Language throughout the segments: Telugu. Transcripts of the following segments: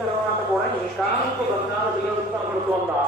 తర్వాత కూడా ఇంకా బంగారు విలువడుతోందా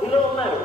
విలువ ఉన్నారు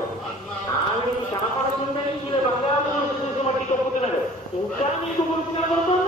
ఆవిడకి కనపడుతుందని ఈయన బంగారు చూసి మట్టి కొడుకుతున్నాడు ఇంకా మీకు కొడుకున్నా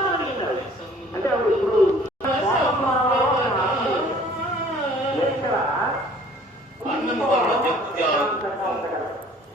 అడిగినాడు అంటే అప్పుడు ఇప్పుడు ఎక్కడ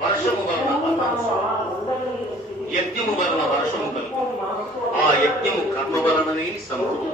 వర్షము వలన యజ్ఞము వలన వర్షము కలుగు ఆ యజ్ఞము కర్మ వలననే సమృద్ధి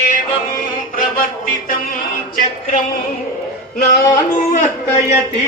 ఏవం ప్రవర్తితం చక్రం నానువర్తయతి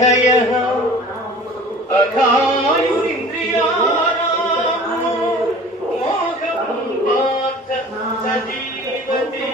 హయః అఘాయురింద్రియాణాం మోహం పార్థ సజీవతి.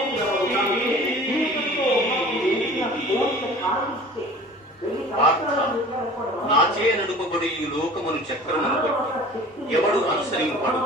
నాచే నడుపబడి ఈ లోకమును చక్రమును బట్టి ఎవడు అనుసరింపడు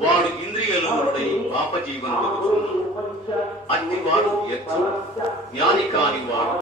వాడు ఇంద్రియలోనుడై పాపజీవనుడు అట్టి వాడు యజ్ఞ జ్ఞాని కాని వాడు